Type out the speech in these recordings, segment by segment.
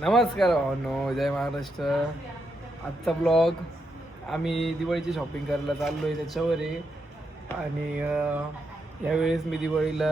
नमस्कार भावांनो, जय महाराष्ट्र. आजचा ब्लॉग आम्ही दिवाळीची शॉपिंग करायला चाललो आहे त्याच्यावर आहे. आणि यावेळेस मी दिवाळीला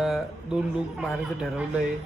2 लूक मारायचं ठरवलं आहे.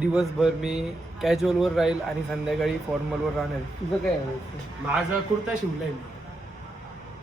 दिवसभर मी कॅज्युअलवर राहील आणि संध्याकाळी फॉर्मलवर राहणार. तुझं काय आहे? माझा कुर्ता शिवलाय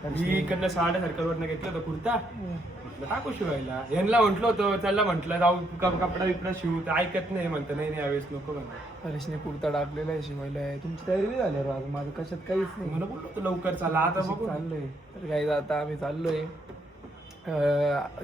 मी इकडनं 6 सर्कलवरनं घेतला होता कुर्ता. म्हटलं टाकू शिवायला. यांना म्हटलं होतं त्याला म्हटलं जाऊ कपडा बिपडा शिवू तर ऐकत नाही. म्हणतं नाही यावेळेस नको म्हणतो. हरीशने कुर्ता टाकलेला आहे शिवायला आहे. तुमची तयारी नाही झाली आज. माझं कशात काहीच नाही. मला बोललो होतं लवकर चला आता बघू. चाललोय तर काही आता आम्ही चाललोय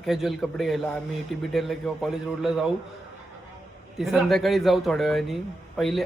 कॅज्युअल कपडे घ्यायला. आम्ही टीबीटेनला किंवा कॉलेज रोडला जाऊ. ती संध्याकाळी जाऊ थोड्या वेळाने. पहिले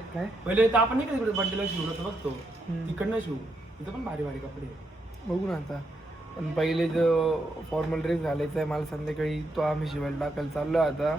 तर आपण नाही का बड्डेला शिवलं होतं बघतो तिकडनं शिवू. तिथं पण भारी भारी कपडे बघू ना आता. पण पहिले जो फॉर्मल ड्रेस घालायचा आहे मला संध्याकाळी, तो आम्ही शिवायला टाकायला चाललो आता.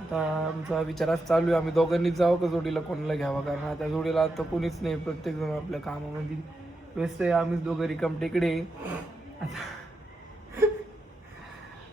आता आमचा विचार असं चालू आहे आम्ही दोघांनीच जावं का जोडीला कोणाला घ्यावा, कारण आता जोडीला आता कोणीच नाही. प्रत्येकजण आपल्या कामामध्ये व्यस्त आहे. आम्हीच दोघं रिकाम टेकडे.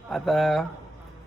आता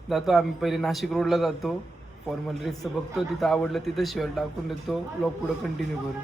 जातो आम्ही. पहिले नाशिक रोडला जातो, फॉर्मल ड्रेसचं बघतो, तिथं आवडलं तिथं शिवायला टाकून देतो. ब्लॉग पुढं कंटिन्यू करू.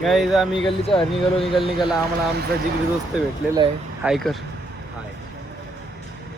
गाईज आम्ही गल्लीच्या निघाला आम्हाला आमचा जिगरी दोस्त भेटलेला आहे. हाय कर.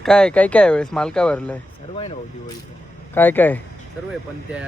काय काय काय वेळेस माल काय भरलाय? सर्व आहे ना भाऊ दिवाळीचं. काय काय सर्व आहे, पण त्या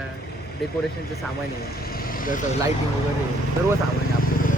डेकोरेशनचं सामान आहे, जसं लाईटिंग वगैरे सर्व सामान आहे आपल्याकडे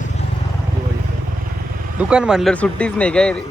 दिवाळीचं. दुकान म्हणलं सुट्टीच नाही काय रे.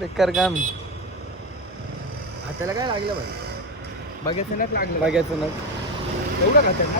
बेकार काम. हाताला काय लागलं भाई? बघायचं नाही लागलं. बघायचं ना. एवढं खातं ना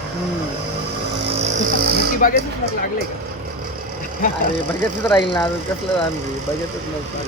नुसती बघायचंच नाही लागलंय का? अरे बघायचंच राहील ना. अजून कसलं राहणार बघायचंच नसतं.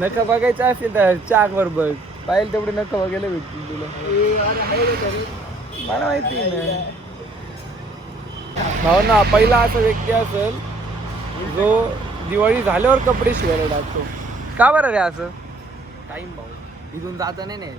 नका बघायचं असेल तर चाकवर बघ. पाहिजे तेवढे नका बघायला भेटतील तुला. मला माहिती ना भाऊ ना. पहिला असा व्यक्ती असेल जो दिवाळी झाल्यावर कपडे शिवायला टाकतो. का बरं रे असं? टाईम भाऊ इथून जाता नाही.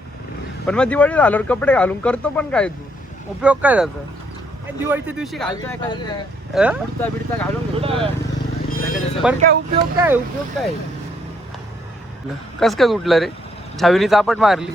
पण मग दिवाळी झाल्यावर कपडे घालून करतो पण काय तू? उपयोग काय त्याचा? दिवाळीच्या दिवशी घालतोय कुर्ता बिडता घालून पण काय उपयोग काय? उपयोग काय? कस काय उठलं रे? छावीनी चापट मारली.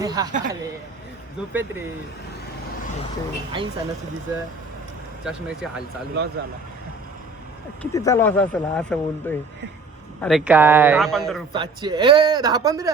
झोपेत रे. आई सणासुदीचं चष्म्याचे हाल चालू लॉस झाला. किती चालू असेल असं बोलतोय? अरे काय 700 10-15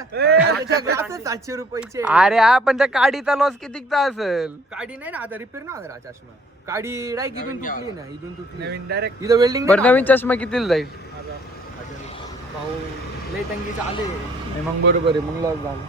700 रुपयाचे. अरे हा पण त्या काडीचा लॉस कितीचा असेल? गाडी नाही ना आता रिपेअर ना होणार चष्मा. गाडी डायरेक्ट इथून तुटली ना, इथून तुटली नवीन डायरेक्ट इथं वेल्डिंग. बरं नवीन चष्मा कितीला जाईल? भाऊ लय टंगी आले. मग बरोबर आहे. मग लॉस झालं.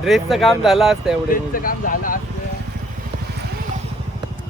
ड्रेसचं काम झालं असतं एवढे. ड्रेसचं काम झालं असतं.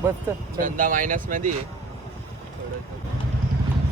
बस धंदा मायनस मध्ये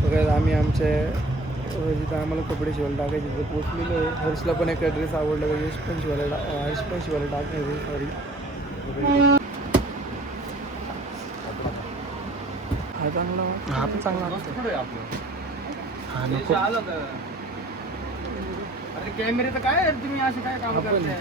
सगळ्यात आम्ही आमच्या जिथं आम्हाला कपडे शिवायला टाकायचे तिथं पोचलेलो आहे. हर्षला पण एका ड्रेस आवडला का हर्ष पण शिवायला टाकणार आहे. सॉरी हा चांगला. हा पण चांगला. हा नको. अरे कॅमेऱ्याचं काय तुम्ही असे काय काम करताय?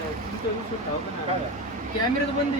कॅमेराचं बंद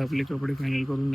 आपले कपडे फायनल करून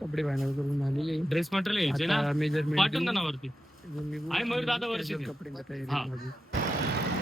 कपडे फायनल करून झालेले. ड्रेस मटेरियल मेजरमेंट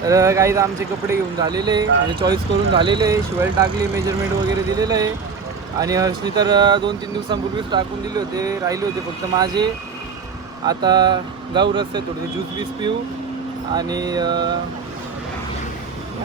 तर काही आमचे कपडे घेऊन झालेले म्हणजे चॉईस करून झालेले. शिवायला टाकली, मेजरमेंट वगैरे दिलेलं आहे. आणि हर्षनी तर 2-3 दिवसांपूर्वीच टाकून दिले होते. राहिले होते फक्त माझे. आता जाऊ रस्त्यात थोडेसे ज्यूस बीस पिऊ आणि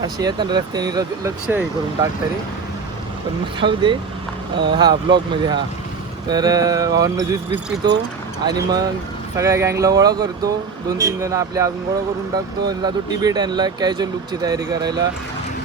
असे येताना रस्त्याने लक्ष हे करून टाकता रे. पण मग जाऊ दे. हा ब्लॉगमध्ये हा तर भावांना ज्यूस बीस पितो आणि मग सगळ्या गँगला गोळा करतो. 2-3 जण आपले अजून गोळा करून टाकतो आणि जातो टिबेटनला कॅज्युअल लुकची तयारी करायला.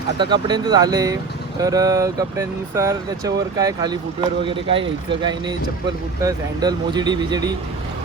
आता कपड्यांचं झालं आहे तर कपड्यांनुसार त्याच्यावर काय खाली फुटवेअर वगैरे काय घ्यायचं काय नाही, चप्पल फुटं सँडल मोजेडी बिजेडी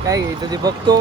काय घ्यायचं ते बघतो.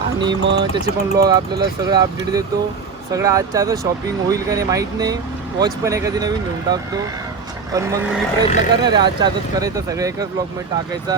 आणि मग त्याचे पण ब्लॉग आपल्याला सगळं अपडेट देतो. सगळं आजच्या आता शॉपिंग होईल का नाही माहीत नाही. वॉच पण एखादी नवीन घेऊन टाकतो. पण मग मी प्रयत्न करणार आहे आजच्या आजच करायचं सगळं एकाच ब्लॉगमध्ये टाकायचा.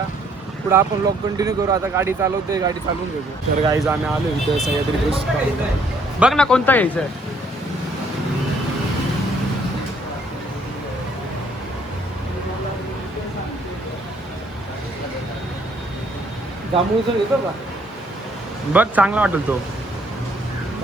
पुढं आपण ब्लॉग कंटिन्यू करू. आता गाडी चालवतोय, गाडी चालवून घेतो. तर गाईज आम्ही आलो इथं सह्याद्री ड्रेस. बघ ना कोणता घ्यायचा आहे. जांभूळचा घेतो का? बघ चांगला वाटेल तो.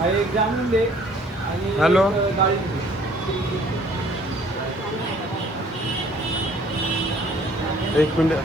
भाई एक जामून दे आणि हॅलो. एक डाळिंब दे. एक मिनिट.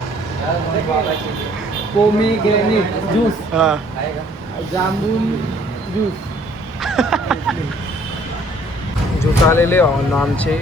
पोमीग्रेनेट ज्यूस, हा जांबून ज्यूस. ज्यूस आलेले आमचे.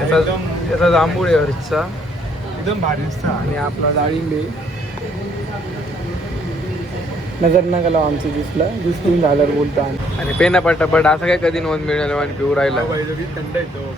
याचा जांभूळ आहे हर्षचा एकदम भारी दिसतं. आणि आपला डाळिंब आहे. नजर नका लावा आमच्या ज्यूसला. ज्यूस पिऊन झाल्यावर बोलता. आणि पेना पटापट असं काय कधी नोंद मिळालं आणि पिऊ राहिला. थंड येतो.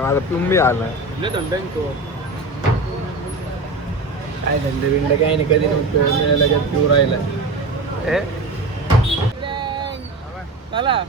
माझा पिऊन बी आला. थंड येतो. काय धंदे बिंड काय नाही. कधी नव्हतं मिळालं का पिऊ राहिला. चला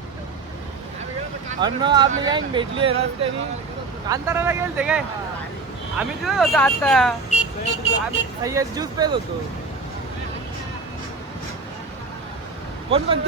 अन्न आपली गँग भेटली आहे रस्त्याने. कांताराला गेलते काय आम्ही तिथं होतो आता. आम्ही सह्याद ज्यूस पेत होतो. कोण कोण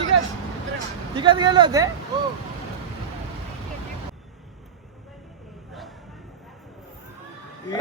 तिघच गेले होते.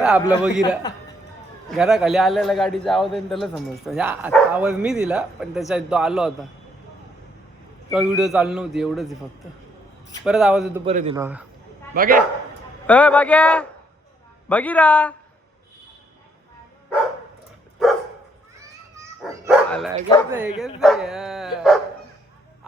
आपला बघिरा घराखाली आलेला गाडीचा आवाज आहे त्याला समजतो. म्हणजे आता आवाज मी दिला पण त्याच्यात तो आला होता. तो व्हिडिओ चालू नव्हती एवढंच आहे फक्त. परत आवाज येतो परत येईल बघा. बघे बघ्या बघिरा आला.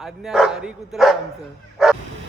आज्ञा हरी कुत्रा आमचं.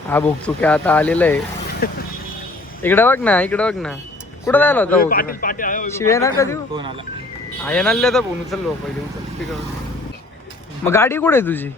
हा भोग चुक्या आता आलेला आहे. इकडे बघ ना, इकडे बघ ना. कुठं जायला होता शिवाय ना का देऊ. हा येणार तर फोन उचल पहिले उचल. मग गाडी कुठे आहे तुझी.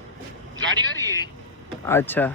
अच्छा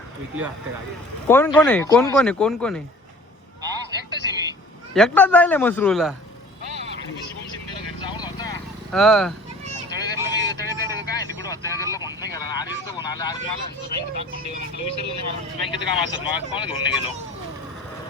कोण कोण आहे एकटाच जायला मसरूला. हा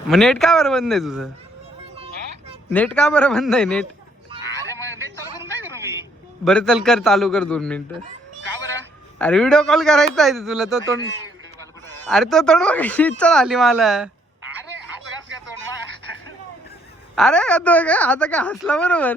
मग नेट का बरं बंद आहे तुझं. नेट का बरं बंद आहे. नेट बरं चल कर चालू कर 2 मिनिटं. अरे व्हिडिओ कॉल करायचा आहे तुला. तो तोंड अरे तो तोंड बघायची इच्छा झाली मला. अरे आता काय हसला बरोबर.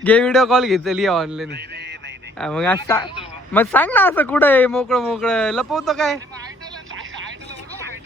घे व्हिडिओ कॉल घेतली ऑनलाईन. मग सांग ना असं कुठं आहे मोकळं लपवतो काय.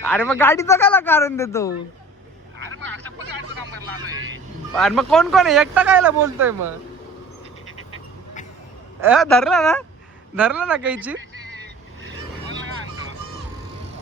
अरे मग गाडीचं कायला कारण देतो. अरे मग कोण कोण आहे एकटा कायला बोलतोय मग. धरला ना काहीची.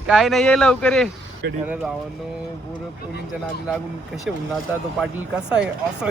काय नाही ये लवकर ये. जावानो पोरं पोरींच्या नादी लागून कसे होऊन आता. तो पाटील कसा आहे असं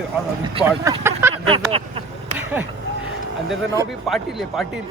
आणि त्याचं नाव बी पाटील आहे. पाटील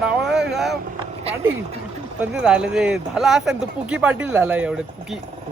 नाव पाटील पण ते झाला असं तो पुकी पाटील झाला एवढ्यात.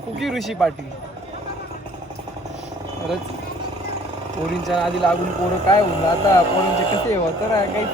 पुकी ऋषी पाटील. खरंच पोरींच्या नादी लागून पोरं काय होऊन आता. पोरींचे कसे होतं ना काही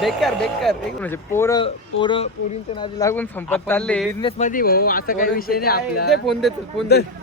बेकार एक म्हणजे पोरींच्या नादी लागून संपत चालले. बिझनेस मध्ये भाऊ असं काही विषय नाही आपला. ते फोन दे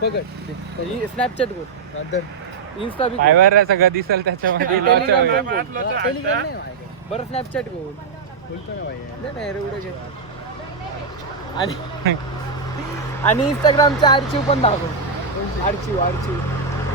बघ. स्नॅपचॅट वर इन्स्टा बी फायबर सगळं दिसल त्याच्यामध्ये. बरं स्नॅपचॅट बोल नाही एवढं घे. आणि इंस्टाग्रामचे आर्चिव पण दाखव. आर्चिव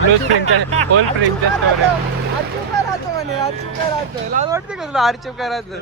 क्लोज फ्रेंडच्या होल फ्रेंडच्या स्टोरी. आर्चिव काय राहतं म्हणे. आर्चिव काय राहतं. लाज वाटते का तुला आर्चिव काय राहतं.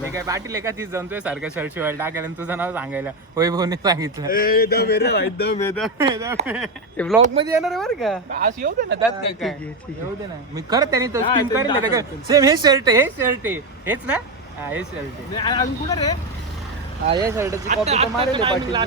मी काय पाटील एका तीच जमतोय सारखं शर्ट शिवायला टाकायला आणि तुझं नाव सांगायला वैभवने सांगितलं. ते ब्लॉग मध्ये येणार आहे बरं का. असं येऊ दे ना त्यात काय येऊ दे ना. मी करत त्याने तो स्कीम करेल सेम. हे शर्ट आहे हेच ना. हा हे शर्ट आहे. अजून कुठं रे. हा या शर्टाची कॉपी तर मारेल पाटील. आता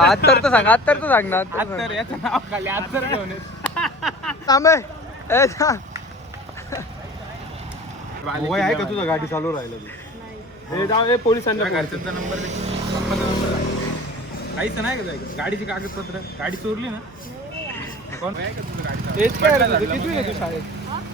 आत्तर सांग ना. आत्तर याचं नाव खाली आत्तर घेऊन थांबे आहे का तुझा गाडी चालू राहिला. पोलिसांना घरच्यांचा नंबर नंबर काहीच नाही का गाडीची कागदपत्र. गाडी चोरली ना. कोण आहे का तुझं गाडी. एज काय राहतं. किती येते शाळेत.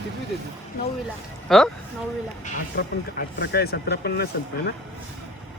किती देते 9वीला. 18 काय 17 पण नसेल ना.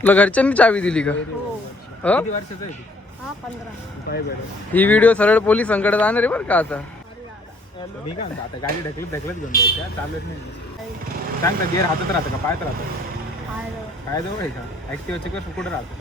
तुला घरच्यांनी चावी दिली का. हो. किती वर्षाचं आहे ते? हा 15. ही व्हिडिओ सरळ पोलिसांकडे जाणार आहे बरं का आता. मी काय म्हणतो आता गाडी ढकलत घेऊन जायच्या. चालत नाही सांग का. गिअर हातात राहतं का पायात राहतं. काय जवळ आहे का. ऍक्टिव्हाचे कसं कुठं राहतं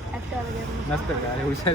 नसतं का. अरे हुशार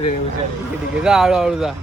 ठीक आहे जा हळूहळू जा.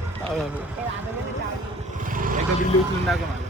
एकदा बिल्ली उचलून दाखव मला.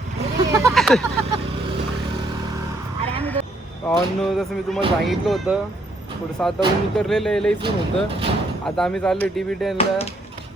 भावांनो जसं मी तुम्हाला सांगितलं होतं थोडंसं आता ऊन उतरलेलं आहे लईच ऊन होतं. आता आम्ही चाललो TB10ला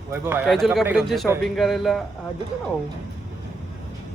वैभव आहे, कॅज्युअल आता कपडे कपड्यांची घेऊन शॉपिंग करायला. हा देतो ना भाऊ.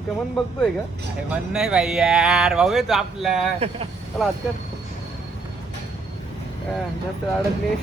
का मन बघतोय का? अरे मन नाही भाई यार, भाऊ येतो आपला. चला हात कर. जास्त अडत नाही.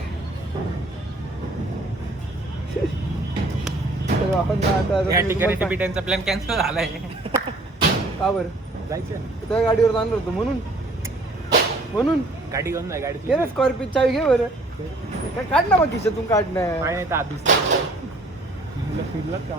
तर भावांनो आता या जसं मी ठिकाणी तुम्हाला TB10चा प्लॅन कॅन्सल झालाय. का बरं जायचं त्या गाडीवर जाणार होतो म्हणून गाडी घेऊन नाही, गाडी घे ना स्कॉर्पिओ चावी घे बरं. काय काढ ना मग खिशातून काढ ना. काय नाही तर आधीच फिरलात का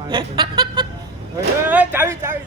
चावी चावी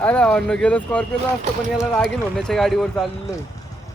अरे अन्न गेलो स्कॉर्पिओला असतं पण याला रागीन होण्याच्या गाडीवर चाललेलं आहे.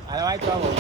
अरे माहिती आहे भाऊ,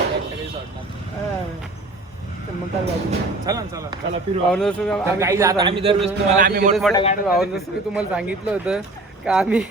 मग काय गाडी चला चला चला फिरू. आम्ही दरवेळेस तुम्हाला आम्ही मोठमोठ्या गाड्या जसं मी तुम्हाला सांगितलं होतं का आम्ही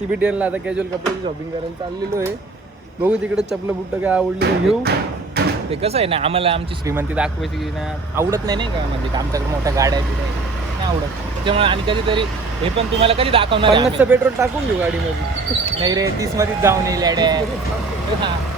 TB10ला आता कॅज्युअल कपड्याची शॉपिंग करायला चाललेलो आहे. बघू तिकडे चपलं बुट्ट काय आवडली तर घेऊ. ते कसं आहे ना, आम्हाला आमची श्रीमंती दाखवायची की ना आवडत नाही का, म्हणजे आमच्याकडे मोठ्या गाड्या आहेत नाही आवडत. त्याच्यामुळे आणि कधीतरी हे पण तुम्हाला कधी दाखवणार आहे 50चं पेट्रोल टाकून घेऊ गाडीमध्ये. नाही रे, 30 मध्येच जाऊन येईल ॲड्या.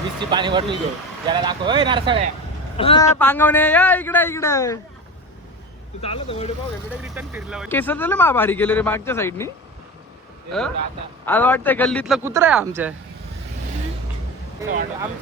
20ची पाणी बॉटल घेऊ, ज्याला दाखव नारसाळ्या पांगवणे या इकडे तू चालू तर वडेपाव घेतलं रिटर्न फिरला केस झालं मा भारी गेले रे मागच्या साईडनी. आज वाटतंय गल्लीतला कुत्रा आहे आमच्या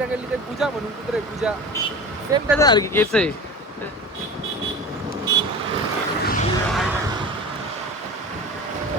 गल्लीत एक पूजा म्हणून कुत्रा आहे पूजा. सेम त्याच्या सारखी केस आहे.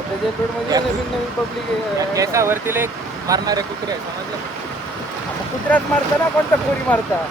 त्याच्या रोडमध्ये नवीन पब्लिक केसावरती एक मारणारे कुत्रे आहे, समजलं. कुत्र्यात मारता ना कोणता पोरी मारता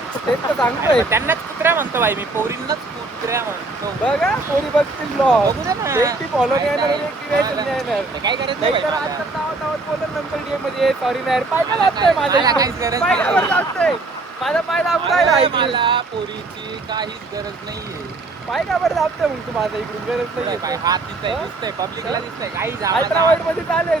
तेच तर सांगतोय. त्यांनाच कुत्र्या म्हणतो भाई मी, पोरींनाच कुत्र्या म्हणतो. बघा पोरी बघतील ब्लॉग. बघू दे ना. एकटी फॉलो नाही येणार एकटी नाही येणार. काय करायचं नाही भाई तर मला? आता नावात बोलत नंतर DM मध्ये सॉरी नाही पाय का लागतंय माझ्या मला काहीच गरज पाय नाही. का बरं लागतंय माझा पाय दाबून राहिला अरे इकडून. मला पोरीची काहीच गरज नाहीये. पाय का बरं दाबतोय मग तू माझा इकडून गरज नाही पाय हात दिसतंय पब्लिकला दिसतंय काही अल्ट्रा वाईट मध्ये चालेल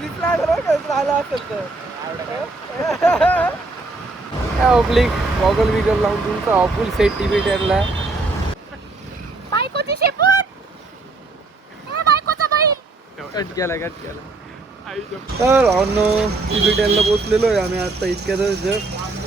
दिसला आलं असेल तर पब्लिक गॉगल बिगल लावून तुमचा ऑफुल सेट TB10ला. बायकोची शेपूट ए बायकोचा बैल कट केला तर ऑनो TB10ला पोहोचलेलो आहे आम्ही आता इतक्यातच.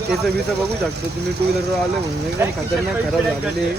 केसं बिसं बघू शकतो तुम्ही, 2 व्हीलरवर आले म्हणून एकदम खतरनाक खराब झालेली.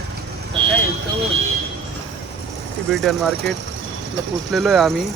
TB10 मार्केटला पोहोचलेलो आहे आम्ही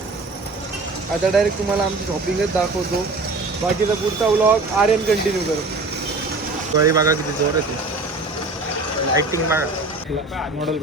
आता. डायरेक्ट तुम्हाला आमची शॉपिंगच दाखवतो, बाकीचा पुढचा व्लॉग आर्यन कंटिन्यू करतो. गळी बघा किती जोर आहे, ऍक्टिंग बघा. मॉडेल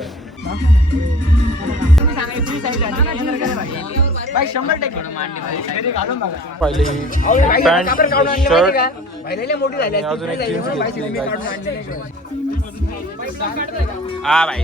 हा भाई,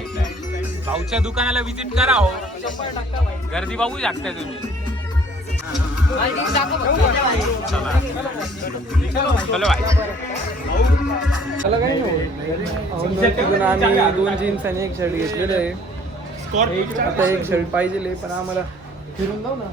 भाऊच्या दुकानाला विजिट करा हो, गर्दी बघू शकता तुम्ही. चलो भाई. त्याला काही नाही. आम्ही 2 जीन्स आणि 1 शर्ट घेतलेलं आहे. आता 1 शर्ट पाहिजे पण आम्हाला फिरून जाऊ ना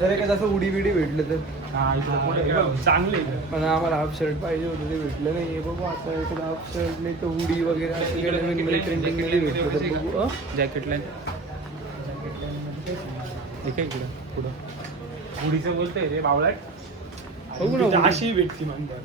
जर का जसं उडी बिडी भेटलं तर. चांगले पण आम्हाला हाफ शर्ट पाहिजे होतं ते भेटलं नाही. बघू आता एखादा हाफ शर्ट नाही तर हुडी वगैरे असं काही नवीन मध्ये ट्रेंडिंग मध्ये भेटलं तर बघू. जॅकेटला इकडं पुढं उडीचं बोलतोय रे बावळाट. बघू ना हुडी. अशी भेटती म्हणतात.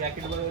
जॅकेट बरोबर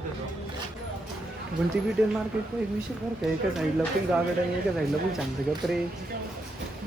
पण TB10 मार्केट एक विषय बरं का, एका साईडला पण गागड आणि एका साईडला पण शांत गप्रे.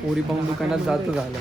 पोरी पाहून दुकानात जात झालं.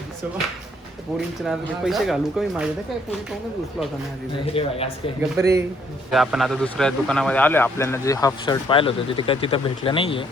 पोरींच्या नादात पैसे घालू कमी माझ्या तर काय पोरी पाहूनच घुसला होता ना गप्रे. आपण आता दुसऱ्या दुकानामध्ये आलो. आपल्याला जे हाफ शर्ट पाहिलं होतं तिथे काय तिथं भेटलं नाहीये.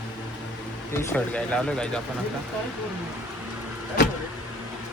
ते शर्ट घ्यायला आलो गाईज आपण आता.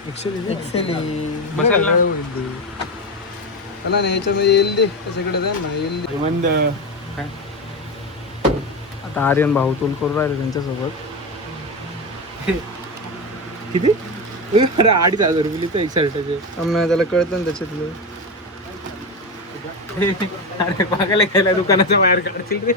बसेल ना? चला ना याच्यामध्ये येईल दे त्याच्याकडे जा ना येईल दे. मंद आता आर्यन भाऊ तोल करून राहिले त्यांच्यासोबत. किती? अरे 2,500 रुपये लिहितो एक शर्टाचे. त्याला कळतं ना त्याच्यातलं. अरे पागायला गेला दुकानाच्या बाहेर काढतील रे.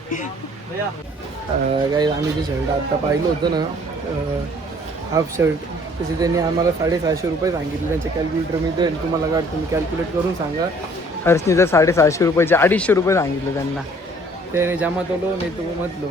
काही आम्ही जे शर्ट आता पाहिलं होतं ना हाफ शर्ट तसे त्यांनी आम्हाला 750 रुपये सांगितले. त्यांच्या कॅल्क्युलेटर मी देईल तुम्हाला काढ, तुम्ही कॅल्क्युलेट करून सांगा. हर्षनी जर 750 रुपयाचे 250 रुपये सांगितले त्यांना. त्याने जमा तोलो नाही तो म्हटलो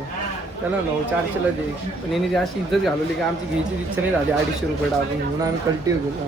त्याला 400ला दे. पण यांनी ती अशी इज्जत घालवली की आमची घ्यायची इच्छा नाही झाली 250 रुपये टाकून म्हणून आम्ही कल्टिव्ह गेलो.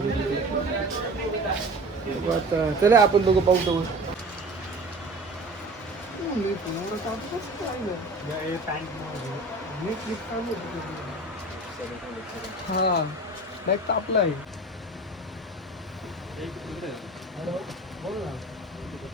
आता चला आपण दोघं पाहू तो. हा बॅग तापला आहे.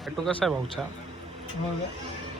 ऑटो कसा आहे भाऊचा?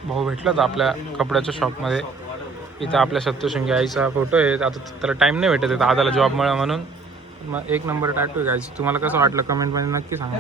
भाऊ भेटला होता आपल्या कपड्याच्या शॉपमध्ये. इथं आपल्या सप्तशृंगी आईचा फोटो आहे. आता त्याला टाईम नाही भेटत आहे दादाला जॉबमुळे म्हणून. मग 1 नंबर टॅटू आहे गायची. तुम्हाला कसं वाटलं कमेंटमध्ये नक्की सांगा.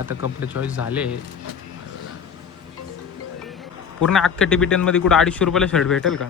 आता कपडे चॉईस झाले. पूर्ण अख्ख्या टिबिटनमध्ये कुठं 250 रुपयाला शर्ट भेटेल का?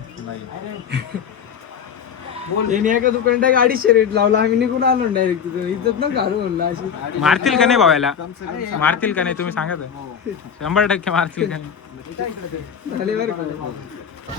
यांनी एका दुकानात 250 रेट लावला. आम्ही निघून आलो डायरेक्ट. तिथं इज्जत न घालू म्हणलं अशी. मारतील का नाही भावायला? मारतील का नाही तुम्ही सांगा तर. 100% मारतील का नाही? झाले बरं का?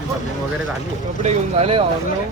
शॉपिंग वगैरे झाली. कपडे घेऊन झाले भावांनो.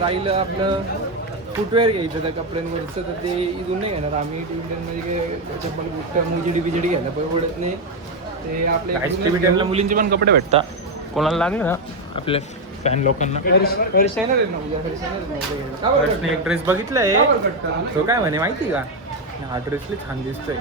राहिलं आपलं फुटवेअर घ्यायचं त्या कपड्यांवरचं. तर ते इथून नाही घेणार आम्ही. टिबिटनमध्ये काही चप्पल बुट्ट मुजिडी बिजिडी घ्यायला परवडत नाही. ते आपल्या टिबिटनला मुलींचे पण कपडे भेटतात. कोणाला लागले ना आपल्या फॅन लोकांना. हर्षने एक ड्रेस बघितलाय. तो काय म्हणे माहिती का? हा ड्रेस लई छान दिसतोय.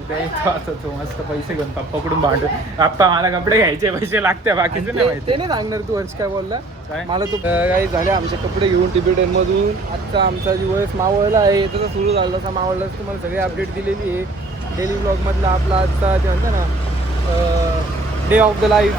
उद्या येतो आता तो मस्त पैसे घेऊन पप्पाकडून भांडून. पप्पा मला कपडे घ्यायचे पैसे लागते बाकीचे नाही माहिती. ते नाही सांगणार तू हर्ष काय बोलला. काय? मला तो काही झाले आमचे कपडे घेऊन टिबिटन मधून. आजचा आमचा दिवस मावळला आहे. तसा सुरू झाला तसा मावळला. तुम्हाला सगळी अपडेट दिलेली आहे. डेली ब्लॉग मधला आपला आजचा ते म्हणतं ना डे ऑफ द लाईफ.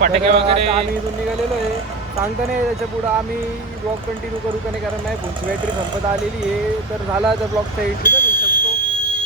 फटाके वगैरे आम्ही इथून निघालेलो आहे. सांगता नाही त्याच्या पुढं आम्ही ब्लॉग कंटिन्यू करू का नाही. कारण नाही फोनची बॅटरी संपत आलेली आहे. तर झाला तर ब्लॉगचा एंड तिथं होऊ शकतो.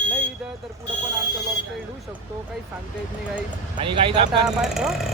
नाही तर पुढं पण आमचा ब्लॉगचा एंड होऊ शकतो. काही सांगता येत नाही काही. आणि काही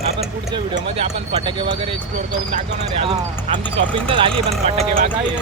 आपण पुढच्या व्हिडिओमध्ये आपण फटाके वगैरे एक्सप्लोर करून दाखवणार आहे. अजून आमची शॉपिंग तर झाली पण फटाके वगैरे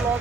ब्लॉग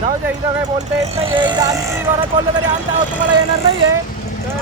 जाऊ द्या. इथं काही बोलता येत नाही. इथं आम्ही जोरात बोललो तरी आमचा आवाज तुम्हाला येणार नाहीये. तर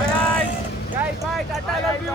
बाय टाटा लव्ह यू.